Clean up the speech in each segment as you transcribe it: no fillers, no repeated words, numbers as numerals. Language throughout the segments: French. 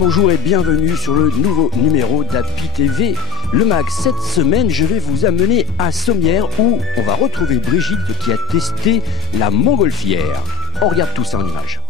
bonjour et bienvenue sur le nouveau numéro d'Happy TV, le mag. Cette semaine, je vais vous amener à Sommières où on va retrouver Brigitte qui a testé la montgolfière. On regarde tout ça en images.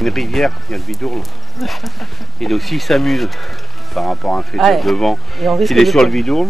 Une rivière, il y a le Vidourle. Et donc s'il s'amuse par rapport à un fait de vent, s'il est sur le Vidourle,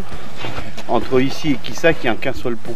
entre ici et Quissac, il n'y a qu'un seul pont.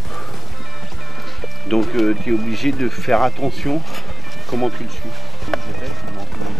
Donc tu es obligé de faire attention comment tu le suis.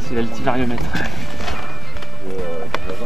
C'est l'altivariomètre.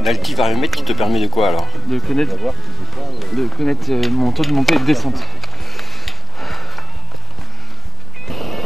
L'altivariomètre qui te permet de quoi alors? De connaître mon taux de montée et de descente.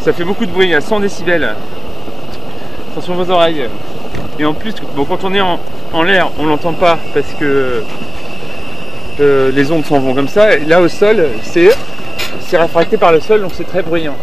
Ça fait beaucoup de bruit, à 100 décibels. Attention vos oreilles. Et en plus, bon, quand on est en l'air, on l'entend pas parce que les ondes s'en vont comme ça. Et là au sol, c'est réfracté par le sol, donc c'est très bruyant.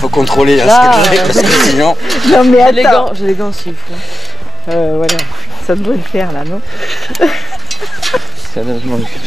Faut contrôler là, ce que tu fais parce que sinon... Non mais attends, j'ai les gants s'il faut. Voilà, ça devrait le faire là, non? Ça, je m'en occupe.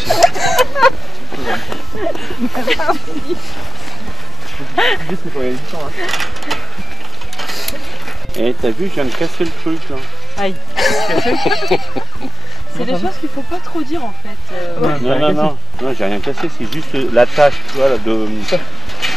Et t'as vu, je viens de casser le truc là. Aïe. C'est des choses qu'il faut pas trop dire en fait. Non, j'ai rien cassé, c'est juste la tâche, tu vois, là, de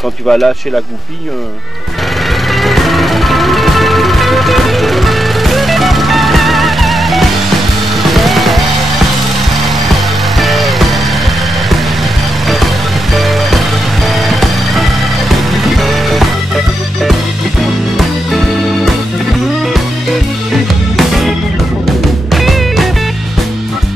quand tu vas lâcher la goupille.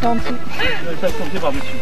En dessous. Je vais pas compter par-dessus.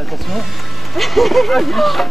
Attention.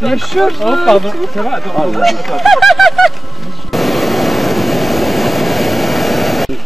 Les cheveux. Oh pardon. Ça va, attends.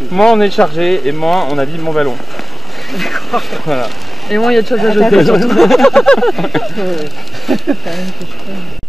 Moins on est chargé et moins on abîme mon ballon. D'accord. Voilà. Et moi il y a de choses à jeter surtout.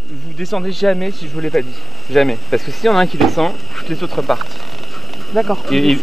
Vous descendez jamais si je vous l'ai pas dit. Jamais. Parce que s'il y en a un qui descend, toutes les autres repartent. D'accord. Ils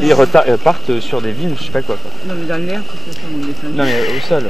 partent sur des villes, je sais pas quoi. Non mais dans l'air, c'est ça on descend. Non mais au sol.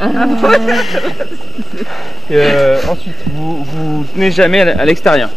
Ensuite, vous tenez jamais à l'extérieur.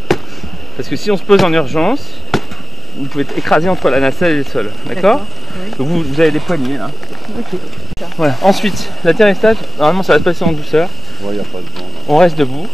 Parce que si on se pose en urgence, vous pouvez être écrasé entre la nacelle et le sol. D'accord. Oui. Donc vous avez des poignées là. Ok. Voilà. Ensuite, l'atterrissage, normalement ça va se passer en douceur. Ouais, y a pas de vent. On reste debout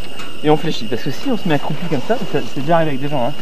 et on fléchit. Parce que si on se met accroupi comme ça, c'est déjà arrivé avec des gens. Hein.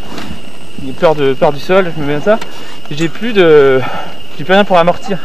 J'ai peur du sol, je me mets comme ça. J'ai plus rien pour amortir.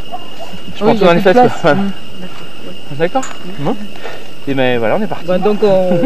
Je prends tout dans les fesses. Voilà. D'accord. Bon. Et ben voilà, on est parti. Bah, donc on...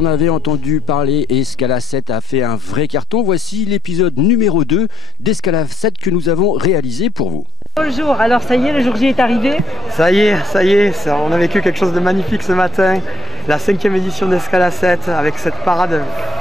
en avez entendu parler, Escala 7 a fait un vrai carton. Voici l'épisode numéro 2 d'Escala 7 que nous avons réalisé pour vous. Bonjour, alors ça y est, le jour J est arrivé? Ça y est, on a vécu quelque chose de magnifique ce matin. La 5e édition d'Escala 7 avec cette parade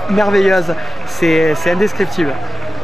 merveilleuse, c'est indescriptible.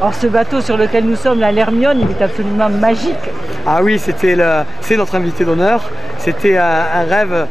Alors ce bateau sur lequel nous sommes, la l'Hermione, il est absolument magique. Ah oui, c'est notre invité d'honneur. C'était un rêve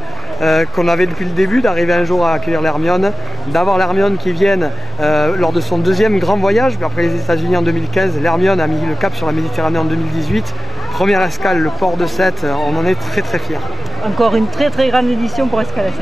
qu'on avait depuis le début, d'arriver un jour à accueillir l'Hermione, d'avoir l'Hermione qui vienne lors de son 2e grand voyage. Après les États-Unis en 2015, l'Hermione a mis le cap sur la Méditerranée en 2018. Première escale, le port de Sète, on en est très fiers. Encore une très grande édition pour Escala 7.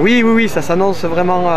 Oui, ça s'annonce vraiment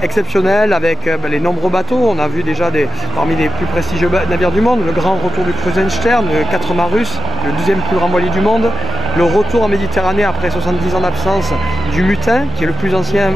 exceptionnel avec les nombreux bateaux. On a vu déjà parmi les plus prestigieux navires du monde, le grand retour du Krusenstern, le 4 mâts russe, le 2e plus grand voilier du monde. Le retour en Méditerranée après 70 ans d'absence du Mutin, qui est le plus ancien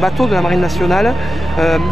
bateau de la Marine nationale.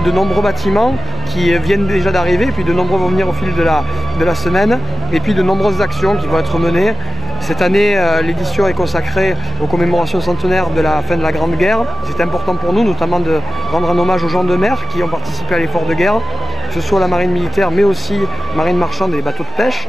De nombreux bâtiments qui viennent déjà d'arriver, puis de nombreux vont venir au fil de la semaine, et puis de nombreuses actions qui vont être menées. Cette année, l'édition est consacrée aux commémorations centenaires de la fin de la Grande Guerre. C'est important pour nous, notamment de rendre un hommage aux gens de mer qui ont participé à l'effort de guerre, que ce soit la marine militaire, mais aussi marine marchande et les bateaux de pêche.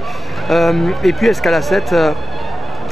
Et puis Escala 7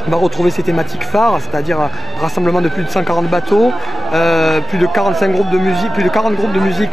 va retrouver ses thématiques phares, c'est-à-dire un rassemblement de plus de 140 bateaux, plus de 40 groupes de musique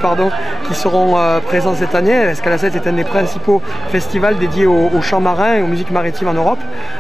qui seront présents cette année. Escala 7 est un des principaux festivals dédiés aux chants marins et aux musiques maritimes en Europe.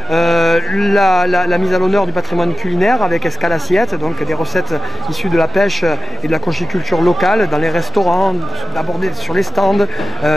La mise à l'honneur du patrimoine culinaire avec Escala Assiette, donc des recettes issues de la pêche et de la conchiculture locale dans les restaurants, abordées sur les stands,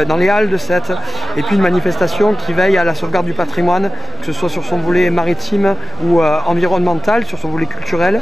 dans les halles de Sète. Et puis une manifestation qui veille à la sauvegarde du patrimoine, que ce soit sur son volet maritime ou environnemental, sur son volet culturel.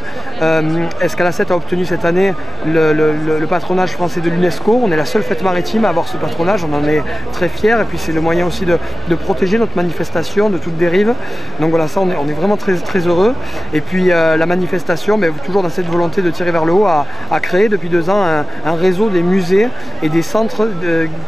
Escala 7 a obtenu cette année le patronage français de l'UNESCO. On est la seule fête maritime à avoir ce patronage, on en est très fiers, et puis c'est le moyen aussi de protéger notre manifestation de toute dérive. Donc voilà, ça on est vraiment très heureux. Et puis la manifestation, toujours dans cette volonté de tirer vers le haut, a créé depuis 2 ans un réseau des musées et des centres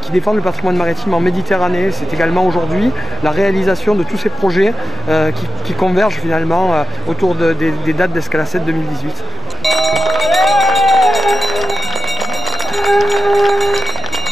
qui défendent le patrimoine maritime en Méditerranée. C'est également aujourd'hui la réalisation de tous ces projets qui convergent finalement autour des dates d'Escala 7 2018.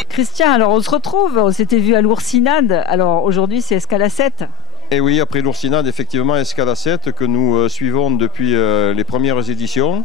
Christian, alors on se retrouve, on s'était vu à l'Oursinade, alors aujourd'hui c'est Escala 7. Et oui, après l'Oursinade, effectivement, Escala 7 que nous suivons depuis les premières éditions.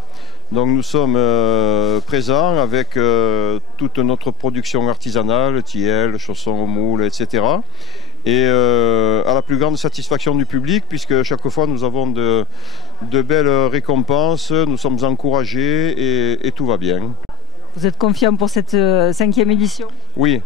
Donc nous sommes présents avec toute notre production artisanale, tilleul, chaussons au moule, etc. Et à la plus grande satisfaction du public, puisque chaque fois nous avons de belles récompenses, nous sommes encouragés et tout va bien. Vous êtes confiant pour cette 5e édition? Oui,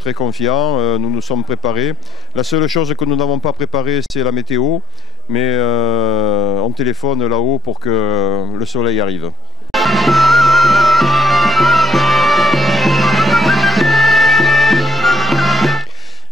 très confiant, nous nous sommes préparés. La seule chose que nous n'avons pas préparée, c'est la météo, mais on téléphone là-haut pour que le soleil arrive.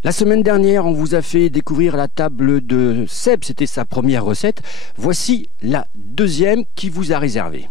La semaine dernière, on vous a fait découvrir la table de Seb, c'était sa première recette. Voici la 2e qui vous a réservée.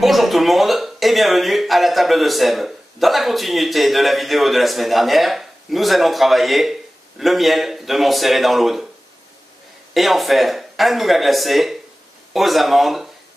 Bonjour tout le monde et bienvenue à la table de Seb. Dans la continuité de la vidéo de la semaine dernière, nous allons travailler le miel de Montserrat dans l'Aude et en faire un nougat glacé aux amandes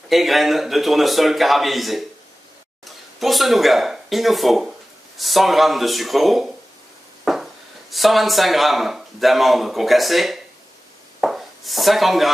et graines de tournesol caramélisées. Pour ce nougat, il nous faut 100 g de sucre roux, 125 g d'amandes concassées, 50 g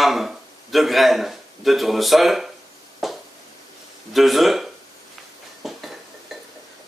de graines de tournesol, 2 œufs,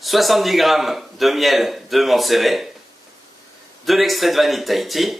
70 g de miel de Montserrat, de l'extrait de vanille Tahiti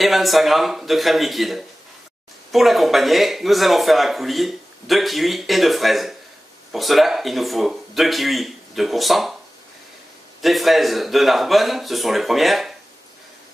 et 25 g de crème liquide. Pour l'accompagner, nous allons faire un coulis de kiwi et de fraises. Pour cela, il nous faut 2 kiwis de Coursan, des fraises de Narbonne, ce sont les premières,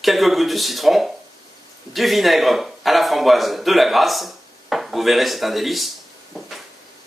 quelques gouttes de citron, du vinaigre à la framboise de la Grasse, vous verrez c'est un délice,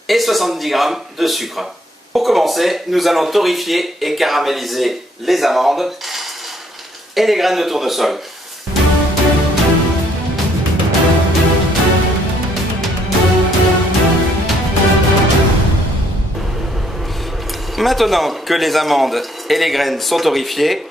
et 70 g de sucre. Pour commencer, nous allons torréfier et caraméliser les amandes et les graines de tournesol. Maintenant que les amandes et les graines sont torréfiées,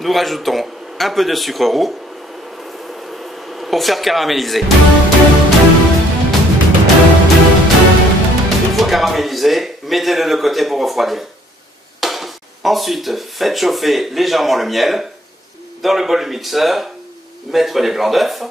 nous rajoutons un peu de sucre roux pour faire caraméliser. Une fois caramélisé, mettez-le de côté pour refroidir. Ensuite, faites chauffer légèrement le miel. Dans le bol mixeur, mettre les blancs d'œufs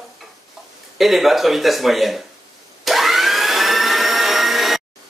et les battre à vitesse moyenne.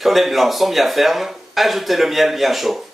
Quand les blancs sont bien fermes, ajoutez le miel bien chaud.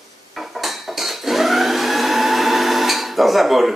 Dans un bol,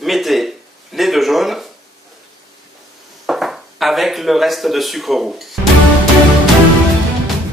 mettez les deux jaunes avec le reste de sucre roux.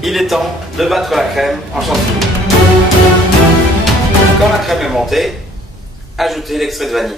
Il est temps de battre la crème en chantilly. Quand la crème est montée, ajoutez l'extrait de vanille.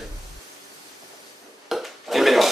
Et mélangez.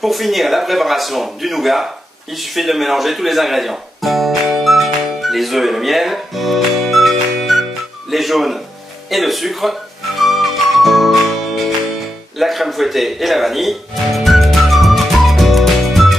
Pour finir la préparation du nougat, il suffit de mélanger tous les ingrédients. Les œufs et le miel, les jaunes et le sucre, la crème fouettée et la vanille,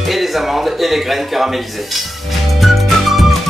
et les amandes et les graines caramélisées.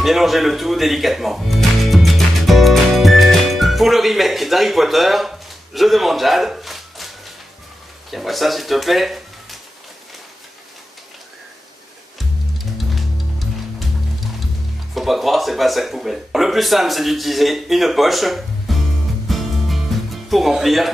Mélangez le tout délicatement. Pour le remake d'Harry Potter, je demande Jade. Tiens-moi ça s'il te plaît. Faut pas croire, c'est pas un sac poubelle. Le plus simple, c'est d'utiliser une poche pour remplir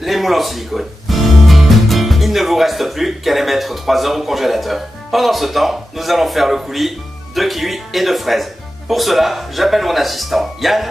les moules en silicone. Il ne vous reste plus qu'à les mettre 3 heures au congélateur. Pendant ce temps, nous allons faire le coulis de kiwi et de fraises. Pour cela, j'appelle mon assistant Yann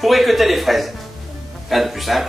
pour équeuter les fraises. Rien de plus simple.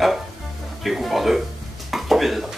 Hop, tu coupes en deux, tu mets dedans.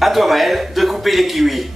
À toi Maël de couper les kiwis.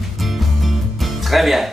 Très bien.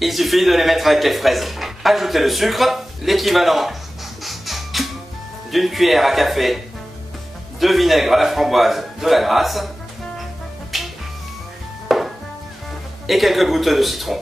Il suffit de les mettre avec les fraises. Ajoutez le sucre, l'équivalent d'une cuillère à café de vinaigre à la framboise de la Grasse et quelques gouttes de citron.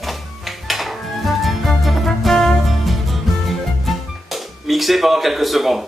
Mixez pendant quelques secondes.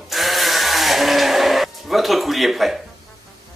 Votre coulis est prêt.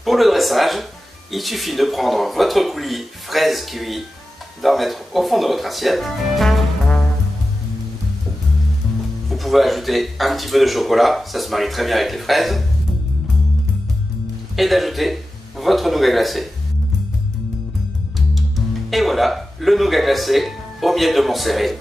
Pour le dressage, il suffit de prendre votre coulis fraise kiwi, d'en mettre au fond de votre assiette. Vous pouvez ajouter un petit peu de chocolat, ça se marie très bien avec les fraises. Et d'ajouter votre nougat glacé. Et voilà, le nougat glacé au miel de Montserrat.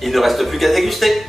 Il ne reste plus qu'à déguster.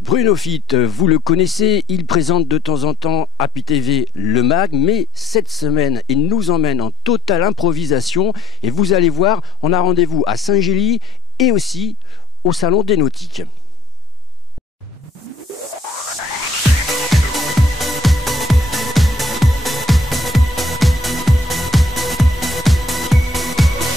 Bruno Fitt, vous le connaissez, il présente de temps en temps Happy TV le mag, mais cette semaine, il nous emmène en totale improvisation et vous allez voir, on a rendez-vous à Saint-Gély et aussi au Salon des Nautiques.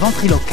Ventriloque.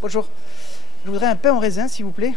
Bonjour. Je voudrais un pain au raisin, s'il vous plaît.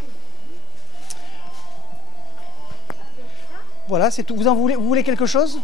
Voilà, c'est tout. Vous voulez quelque chose?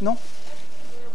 Non?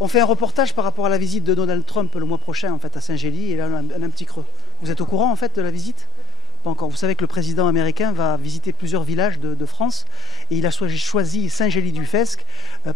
On fait un reportage par rapport à la visite de Donald Trump le mois prochain, en fait, à Saint-Gély, et là, on a un petit creux. Vous êtes au courant, en fait, de la visite? Pas encore. Vous savez que le président américain va visiter plusieurs villages de France et il a choisi Saint-Gély-du-Fesque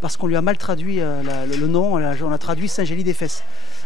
parce qu'on lui a mal traduit le nom, on a traduit Saint-Gély-des-Fesses.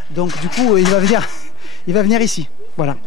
Donc du coup, il va venir ici. Voilà.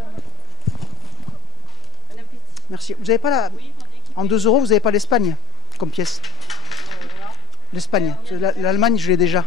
Merci. Vous n'avez pas la... En 2 euros, vous n'avez pas l'Espagne comme pièce? L'Espagne. L'Allemagne, je l'ai déjà.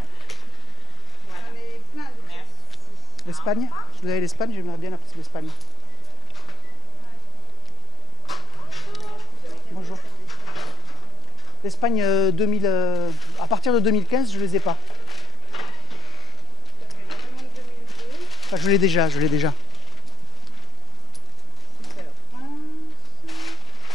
L'Espagne? Vous avez l'Espagne? J'aimerais bien l'Espagne. Bonjour. L'Espagne 2000, à partir de 2015, je ne les ai pas. Enfin, je l'ai déjà,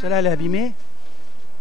Celle-là, elle est abîmée.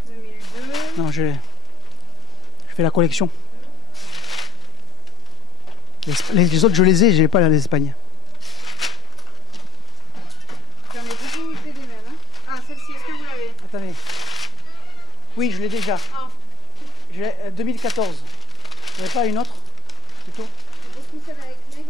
2002. Non, je fais la collection. Les autres, je les ai, je n'ai pas l'Espagne. Attendez. Oui, je l'ai déjà. Je l'ai 2014. Vous n'avez pas une autre plutôt?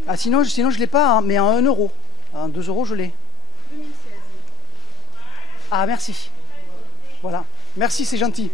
Ah, sinon je ne l'ai pas, hein, mais en 1 euro. En 2 euros, je l'ai. 2016. Ah, merci. Voilà. Merci, c'est gentil.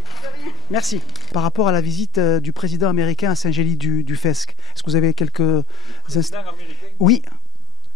Merci. Par rapport à la visite du président américain à Saint-Gély-du-Fesque, est-ce que vous avez quelques instants? Oui.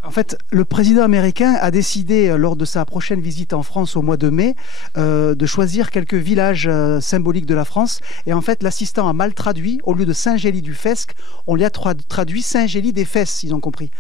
En fait, le président américain a décidé, lors de sa prochaine visite en France au mois de mai, de choisir quelques villages symboliques de la France. Et en fait, l'assistant a mal traduit. Au lieu de Saint-Gély-du-Fesque, on lui a traduit Saint-Gély-des-Fesses, ils ont compris.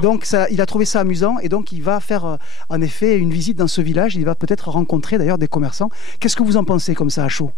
Donc, il a trouvé ça amusant. Et donc, il va faire, en effet, une visite dans ce village. Il va peut-être rencontrer, d'ailleurs, des commerçants. Qu'est-ce que vous en pensez, comme ça, à chaud?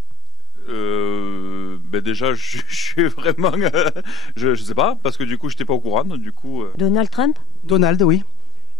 Ben déjà, je suis vraiment... je sais pas, parce que du coup, je n'étais pas au courant. Du coup, Donald Trump? Donald, oui.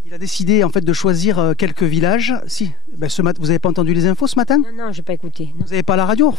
Il a décidé en fait de choisir quelques villages. Si, ben, vous n'avez pas entendu les infos ce matin? Non, j'ai pas écouté. Vous n'avez pas la radio?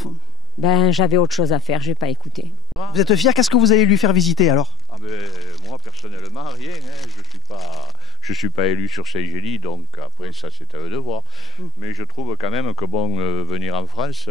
Ben, j'avais autre chose à faire, j'ai pas écouté. Vous êtes fier? Qu'est-ce que vous allez lui faire visiter alors? Ah ben, moi, personnellement, rien. Hein. Je suis pas élu sur Saint-Gély, donc après, ça, c'est à eux de voir. Mais je trouve quand même que bon, venir en France...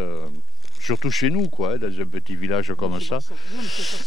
surtout chez nous, quoi, dans un petit village comme ça.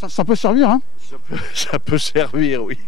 Ça peut servir, hein? Ça peut servir, oui.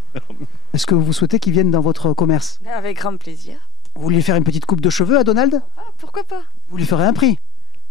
Est-ce que vous souhaitez qu'il vienne dans votre commerce? Avec grand plaisir. Vous voulez faire une petite coupe de cheveux à Donald? Ah, pourquoi pas? Vous lui ferez un prix?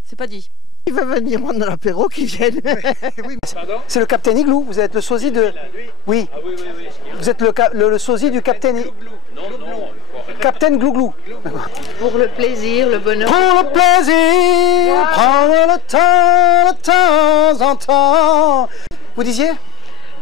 C'est pas dit. Il va venir prendre l'apéro, qu'il vienne. Oui, c'est le Capitaine Igloo, vous êtes le sosie de... Oui. Ah, oui. Vous êtes le sosie du Capitaine Igloo. Non. Capitaine Glouglou. Pour le plaisir, le bonheur. Pour le plaisir, wow. Prendre le temps de temps en temps. Vous disiez?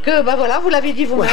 Que, bah voilà, vous l'avez dit vous-même,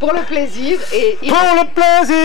pour le plaisir et... Pour le plaisir,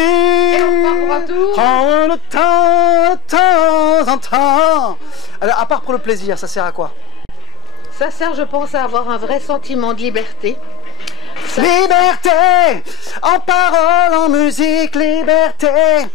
et on part pour un tour. Prendre le temps de temps en temps. Alors, à part pour le plaisir, ça sert à quoi? Ça sert, je pense, à avoir un vrai sentiment de liberté. Liberté, en parole, en musique, liberté.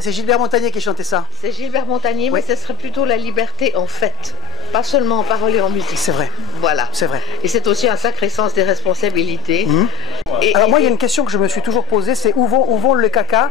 C'est Gilbert Montagnier qui chantait ça. C'est Gilbert Montagnier, oui. Mais ce serait plutôt la liberté en fait, pas seulement en parole et en musique. C'est vrai. Voilà. C'est vrai. Et c'est aussi un sacré sens des responsabilités. Alors moi, il y a une question que je me suis toujours posée, c'est où vont les cacas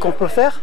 qu'on peut faire,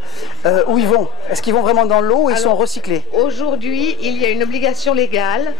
où ils vont? Est-ce qu'ils vont vraiment dans l'eau ou ils sont recyclés? Aujourd'hui, il y a une obligation légale.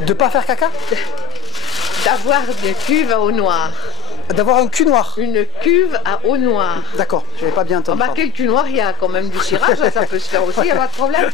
De ne pas faire caca? D'avoir des cuves à eau noire. D'avoir un cul noir? Une cuve à eau noire. D'accord, je n'avais pas bien entendu. Remarquez, le cul noir, il y a quand même du cirage, ça peut se faire aussi, il n'y a pas de problème.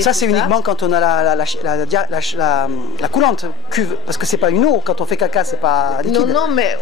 Ça, c'est uniquement quand on a la coulante cuve, parce que c'est pas une eau, quand on fait caca, c'est pas liquide. Non, mais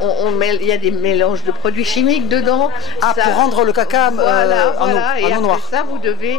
il y a des mélanges de produits chimiques dedans. Ah, ça, pour rendre le caca en eau noire. Ça, vous devez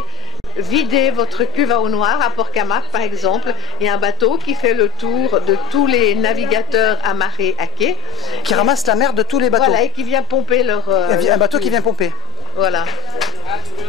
vider votre cuve à eau noire à Port-Camargue, par exemple. Il y a un bateau qui fait le tour de tous les navigateurs amarrés à quai. Qui ramasse la mer de tous les bateaux. Voilà, et qui vient pomper leur... un bateau qui vient pomper. Voilà.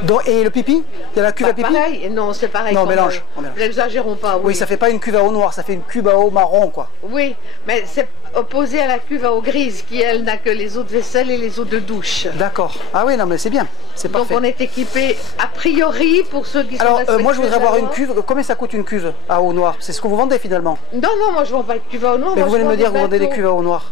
Donc, et le pipi? Il y a la cuve à pipi? Pareil, non, c'est pareil. Non, mélange. N'exagérons pas, oui. Oui, ça fait pas une cuve à eau noire, ça fait une cuve à eau marron, quoi. Oui, mais c'est opposé à la cuve à eau grise, qui, elle, n'a que les eaux de vaisselle et les eaux de douche. D'accord. Ah oui, non, mais c'est bien. C'est parfait. Donc, on est équipé, a priori, pour ceux qui sont... Alors, moi, je voudrais avoir une cuve. Combien ça coûte une cuve à eau noire? C'est ce que vous vendez, finalement? Non, moi, je ne vends pas de cuve à eau noire. Mais vous venez me dire que vous vendez des cuves à eau noire?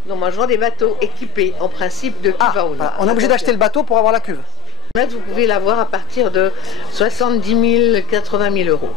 Non, moi, je vends des bateaux équipés, en principe, de cuve à eau noire. On est obligé d'acheter le bateau pour avoir la cuve? Vous pouvez l'avoir à partir de 70 000, 80 000 euros.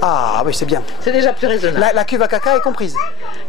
Ah oui, c'est bien. C'est déjà plus raisonnable. La cuve à caca est comprise?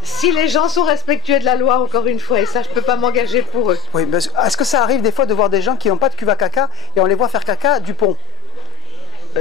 Si les gens sont respectueux de la loi, encore une fois, et ça, je ne peux pas m'engager pour eux. Oui, mais est-ce que ça arrive des fois de voir des gens qui n'ont pas de cuve à caca et on les voit faire caca du pont?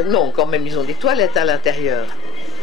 Non, quand même, ils ont des toilettes à l'intérieur.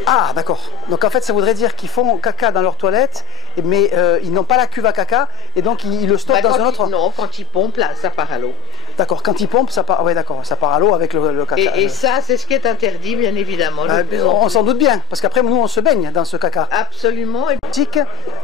Ah, d'accord. Donc en fait, ça voudrait dire qu'ils font caca dans leurs toilettes, mais ils n'ont pas la cuve à caca, et donc ils le stockent dans un autre... Non, quand ils pompent, là, ça part à l'eau. D'accord, quand ils pompent, ça part... Oui, d'accord, ça part à l'eau avec le caca. Et ça, c'est ce qui est interdit, bien évidemment. On s'en doute bien, parce qu'après, nous, on se baigne dans ce caca. Absolument.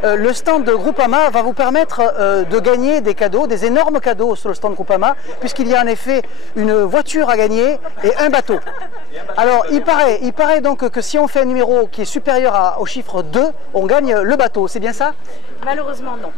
Le stand de Groupama va vous permettre de gagner des cadeaux, des énormes cadeaux sur le stand Groupama, puisqu'il y a en effet une voiture à gagner et un bateau. Alors, il paraît donc que si on fait un numéro qui est supérieur au chiffre 2, on gagne le bateau, c'est bien ça? Malheureusement, non.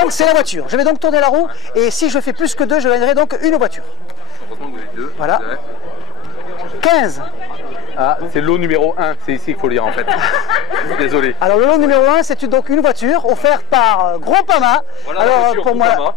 Donc, c'est la voiture. Je vais donc tourner la roue, et si je fais plus que 2, je gagnerai donc une voiture. Heureusement que vous êtes 2. Voilà. 15. Ah, c'est le lot numéro 1, c'est ici qu'il faut lire en fait. Désolé. Alors, le lot numéro 1, c'est donc une voiture offerte par Groupama. Voilà, alors, la voiture pour Groupama. moi...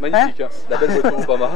Magnifique, hein. La belle voiture Obama.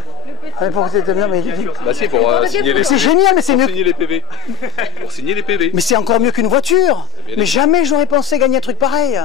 Ah, mais pourquoi c'était bien, mais... Bah si, pour signer les... C'est génial, mais c'est mieux... signer les PV. Pour signer les PV. Mais c'est encore mieux qu'une voiture. Mais jamais j'aurais pensé gagner un truc pareil.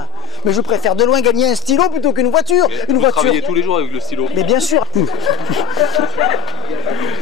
Mais je préfère de loin gagner un stylo plutôt qu'une voiture. Une voiture. Travailler tous les jours avec le stylo. Mais bien sûr.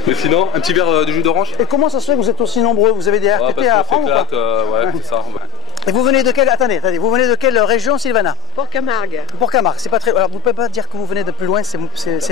Mais sinon, un petit verre de jus d'orange. Et comment ça se fait que vous êtes aussi nombreux? Vous avez des RTT à prendre ou pas? Ouais, c'est ça. Ouais. Et vous venez de quelle... Attendez, vous venez de quelle région, Sylvana? Port-Camargue. Port-Camargue, c'est pas très... Alors, vous ne pouvez pas dire que vous venez de plus loin, c'est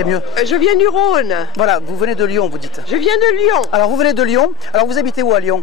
mieux. Je viens du Rhône. Voilà, vous venez de Lyon, vous dites. Je viens de Lyon. Alors, vous venez de Lyon. Alors, vous habitez où à Lyon?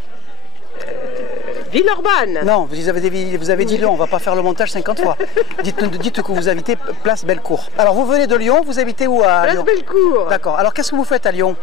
Villeurbanne. Non, vous avez dit Lyon, on va pas faire le montage 50 fois. Dites que vous habitez Place Bellecour. Alors, vous venez de Lyon, vous habitez où à Lyon? Place Bellecour. D'accord. Alors, qu'est-ce que vous faites à Lyon?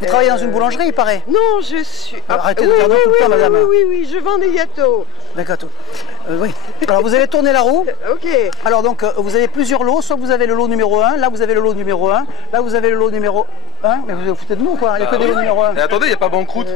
Vous travaillez dans une boulangerie, il paraît? Non, je suis... Arrêtez de faire tout le temps, madame. Oui, je vends des gâteaux. Des gâteaux. Oui. Alors, vous allez tourner la roue. Ok. Alors, donc, vous avez plusieurs lots. Soit vous avez le lot numéro 1, là, vous avez le lot numéro 1, là, vous avez le lot numéro 1. Mais vous vous foutez de nous, quoi. Il n'y a que des lots numéro 1. Et attendez, il n'y a pas banqueroute.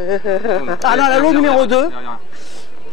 Ah non, la lot numéro 2.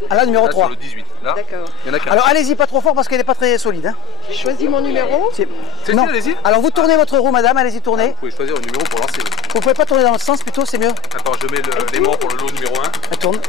Ah là, numéro 3. Sur le 18. Là, d'accord. Il y en a 4. Alors, allez-y pas trop fort parce qu'elle n'est pas très solide. Hein. J'ai choisi mon numéro. C'est non. Allez-y. Alors, vous tournez votre roue, madame. Allez-y, tournez. Vous pouvez choisir le numéro pour lancer. Vous pouvez pas tourner dans l'autre sens, plutôt, c'est mieux. Attends, je mets l'aimant pour le lot numéro 1. Elle tourne.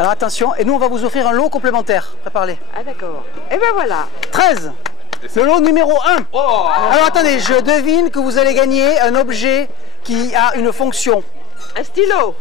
Alors, attention. Et nous, on va vous offrir un lot complémentaire. Préparez-les. Ah, d'accord. Et ben voilà. 13. Le lot numéro 1. Oh. Alors, attendez, je devine que vous allez gagner un objet qui a une fonction. Un stylo.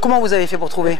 Comment vous avez fait pour trouver?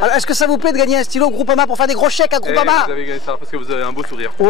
Alors, est-ce que ça vous plaît de gagner un stylo Groupama pour faire des gros chèques à Groupama? Vous avez gagné ça parce que vous avez un beau sourire. Oh.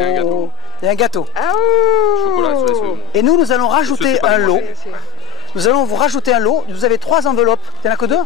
Et un gâteau. Et un gâteau. Ah oh. Chocolat sur les cheveux. Et nous allons rajouter un lot. Nous allons vous rajouter un lot. Vous avez 3 enveloppes. T'en as que 2?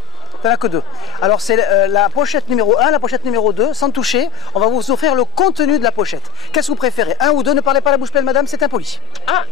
T'en as que 2. Alors c'est la pochette numéro 1, la pochette numéro 2, sans toucher. On va vous offrir le contenu de la pochette. Qu'est-ce que vous préférez? 1 ou 2? Ne parlez pas la bouche pleine, madame, c'est impoli. Ah.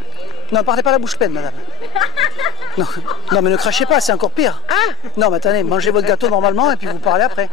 Non, ne parlez pas la bouche pleine, madame. Non, non, mais ne crachez pas, c'est encore pire. Ah. Non, mais attendez, mangez votre gâteau normalement et puis vous parlez après.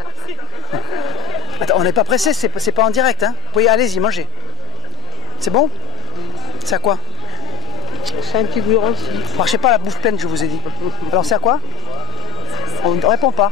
Attends, on n'est pas pressé, c'est pas en direct. Hein. Vous pouvez, allez-y, mangez. C'est bon? C'est à quoi? C'est un petit goût ranci. Marchez pas la bouche pleine, je vous ai dit. Alors c'est à quoi? On ne répond pas.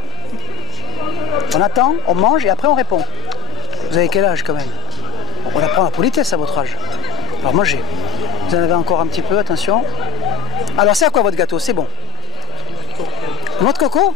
On attend, on mange et après on répond. Vous avez quel âge quand même? On apprend la politesse à votre âge. Alors mangez. Vous en avez encore un petit peu, attention. Alors c'est à quoi votre gâteau? C'est bon. Noix de coco?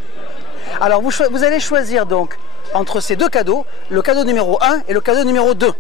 Alors vous allez choisir donc entre ces deux cadeaux, le cadeau numéro 1 et le cadeau numéro 2.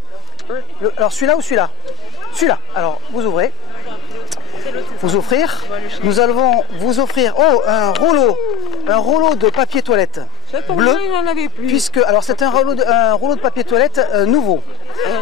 Alors celui-là ou celui-là? Celui-là. Alors vous ouvrez. Vous offrir. Nous allons vous offrir un rouleau de papier toilette bleu. Puisque alors c'est un rouleau de papier toilette nouveau.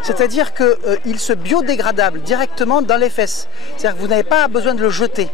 C'est-à-dire qu'il se biodégradable directement dans les fesses. C'est-à-dire que vous n'avez pas besoin de le jeter.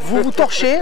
Vous vous torchez,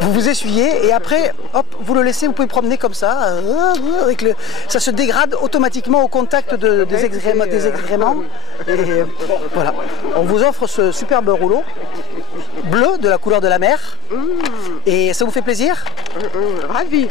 vous vous essuyez et après, hop, vous le laissez, vous pouvez promener comme ça. Ça se dégrade automatiquement au contact des excréments. Et voilà. On vous offre ce superbe rouleau bleu de la couleur de la mer. Et ça vous fait plaisir? Ravi.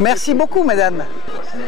Merci beaucoup, madame.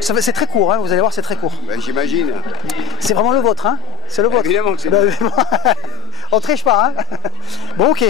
C'est très court, hein, vous allez voir, c'est très court. Ben, j'imagine. C'est vraiment le vôtre, hein? C'est le vôtre. Évidemment que c'est le vôtre. On triche pas, hein? Bon, ok.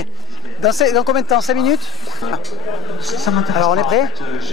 Dans combien de temps? 5 minutes? Alors, on est prêt?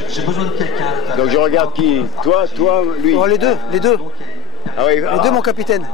J'ai besoin de quelqu'un. Donc je regarde qui? Toi, lui? Oh, les deux. Ah oui, les deux, mon capitaine.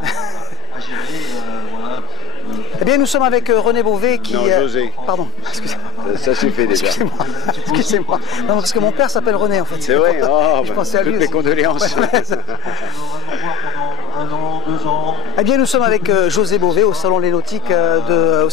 Eh bien, nous sommes avec René Beauvais qui... Non, José. Pardon, excusez-moi. Ça suffit déjà. Excusez-moi. Non, parce que mon père s'appelle René, en fait. C'est vrai? Je pensais à lui. Toutes mes condoléances. Eh bien, nous sommes avec José Beauvais au Salon Les Nautiques de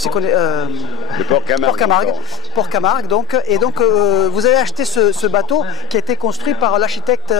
Port-Camargue. Port-Camargue, donc. Et donc, vous avez acheté ce bateau qui a été construit par l'architecte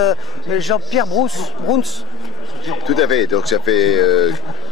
Jean-Pierre Bruns. Tout à fait. Donc, ça fait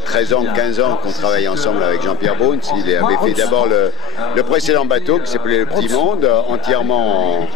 13 ans, 15 ans qu'on travaille ensemble avec Jean-Pierre Bruns. Il avait fait d'abord le précédent bateau qui s'appelait le Petit Monde, entièrement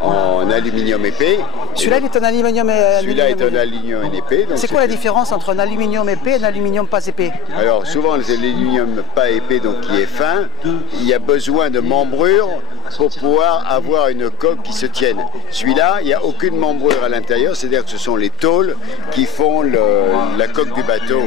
en aluminium épais. Celui-là, il est en aluminium épais. Celui-là est en aluminium épais. C'est quoi la différence entre un aluminium épais et un aluminium pas épais? Alors, souvent, l'aluminium pas épais, donc qui est fin, il y a besoin de membrures pour pouvoir avoir une coque qui se tienne. Celui-là, il n'y a aucune membrure à l'intérieur, c'est-à-dire que ce sont les tôles qui font la coque du bateau.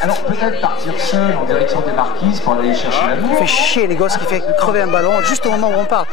Alors peut-être partir seul en direction des Marquises pour aller chercher la bouffe. Ça fait chier les gosses qui fait crever un ballon juste au moment où on parle.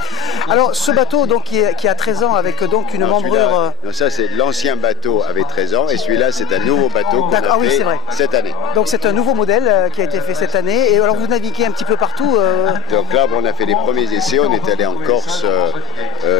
Alors ce bateau donc qui a 13 ans avec donc une membrure parcourir... Non, ça c'est l'ancien bateau avait 13 ans et celui-là c'est un nouveau bateau qu'on a fait cette année. Donc c'est un nouveau modèle qui a été fait cette année. Et alors vous naviguez un petit peu partout Donc là on a fait les premiers essais, on est allé en Corse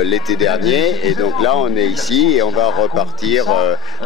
l'été dernier et donc là on est ici et on va repartir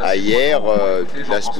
à hier.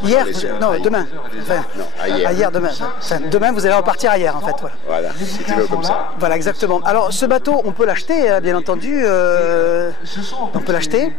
Hier non, demain. Enfin, non, à hier. À hier, demain. Enfin, demain vous allez repartir à hier en fait. Voilà, si tu veux comme ça. Voilà, exactement. Alors ce bateau, on peut l'acheter, bien entendu. On peut l'acheter.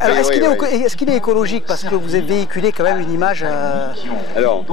Est-ce qu'il est écologique parce que vous avez véhiculé quand même une image Alors,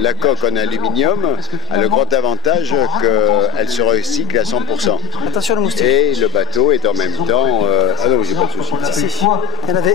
la coque en aluminium a le grand avantage qu'elle se recycle à 100%. Attention le moustique. Et le bateau est en même temps... Ah non, j'ai pas de souci.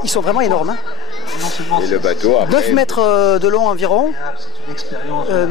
Ils sont vraiment énormes. Hein. Et le bateau après... 9 mètres de long environ,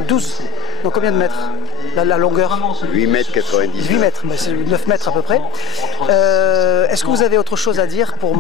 12. Donc combien de mètres la longueur 8 mètres 90. 8 mètres, c'est 9 mètres à peu près. Est-ce que vous avez autre chose à dire pour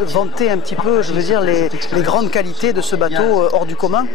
vanter un petit peu, je veux dire, les grandes qualités de ce bateau hors du commun?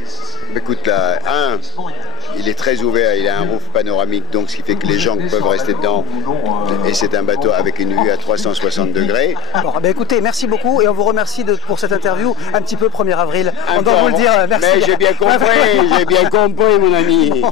Écoute, là, il est très ouvert, il a un roof panoramique, donc ce qui fait que les gens peuvent rester dedans. Et c'est un bateau avec une vue à 360 degrés. Alors, écoutez, merci beaucoup et on vous remercie pour cette interview un petit peu 1er avril. On doit vous le dire, merci. Mais j'ai bien compris, mon ami.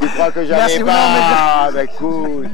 Tu crois que j'avais pas écoute.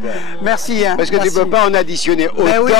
Merci. Parce que tu peux pas en additionner autant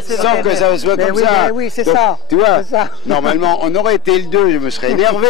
sans que ça soit comme ça. Oui, c'est ça. Tu vois, normalement, on aurait été le 2, je me serais énervé.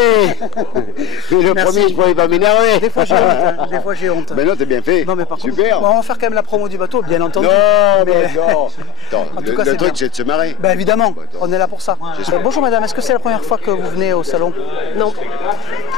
Mais le premier, je ne pouvais pas m'énerver. Des fois, j'ai honte. Des fois, j'ai honte. Mais non, t'es bien fait. Non, mais par super. Contre, on va faire quand même la promo du bateau, bien entendu. Non, mais non. Attends, le truc, c'est de se marrer. Ben évidemment, on est là pour ça. Bonjour madame, est-ce que c'est la première fois que vous venez au salon? Non.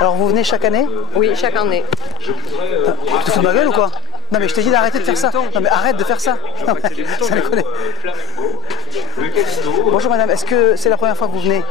Alors vous venez chaque année? Oui, chaque année. Tu te fous de ma gueule ou quoi? Non mais je t'ai dit d'arrêter de faire ça. Non mais arrête de faire ça. Non, ça les connaît. Bonjour madame, est-ce que c'est la première fois que vous venez?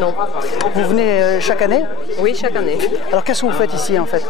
Non. Vous venez chaque année? Oui, chaque année. Alors qu'est-ce que vous faites ici en fait?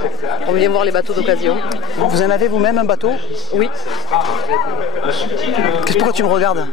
On vient voir les bateaux d'occasion. Vous en avez vous-même un bateau? Oui. Pourquoi tu me regardes?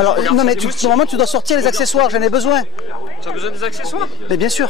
Alors non mais normalement tu dois sortir les accessoires, j'en ai besoin. Tu as besoin des accessoires? Mais bien sûr.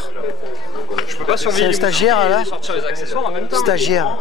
Je peux pas surveiller. C'est un stagiaire là. Sortir les accessoires en même temps. Stagiaire.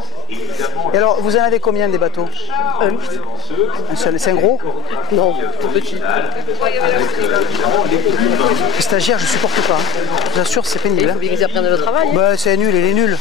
Et alors, vous en avez combien des bateaux? Un seul. C'est un gros? Non, tout petit. Le stagiaire, je supporte pas. Je vous assure, c'est pénible. Il faut bien qu'ils apprennent le travail. Bah, c'est nul, il est nul.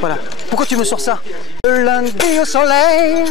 Voilà. Pourquoi tu me sors ça? Le lundi au soleil,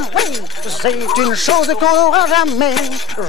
c'est une chose qu'on n'aura jamais.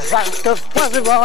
Chaque fois je vois,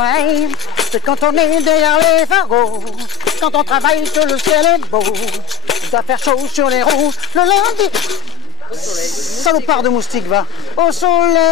c'est quand on est derrière les fagots, quand on travaille que le ciel est beau. Il doit faire chaud sur les roues le lundi. Salopard de moustique, va au soleil.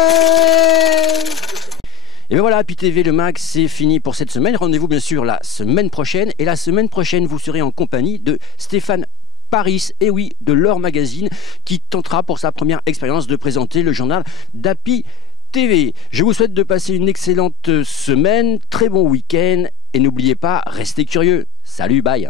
Et bien voilà, Happy TV, le mag, c'est fini pour cette semaine. Rendez-vous bien sûr la semaine prochaine. Et la semaine prochaine, vous serez en compagnie de Stéphane Paris, et oui, de leur magazine, qui tentera pour sa première expérience de présenter le journal d'Happy TV. Je vous souhaite de passer une excellente semaine, très bon week-end, et n'oubliez pas, restez curieux. Salut, bye.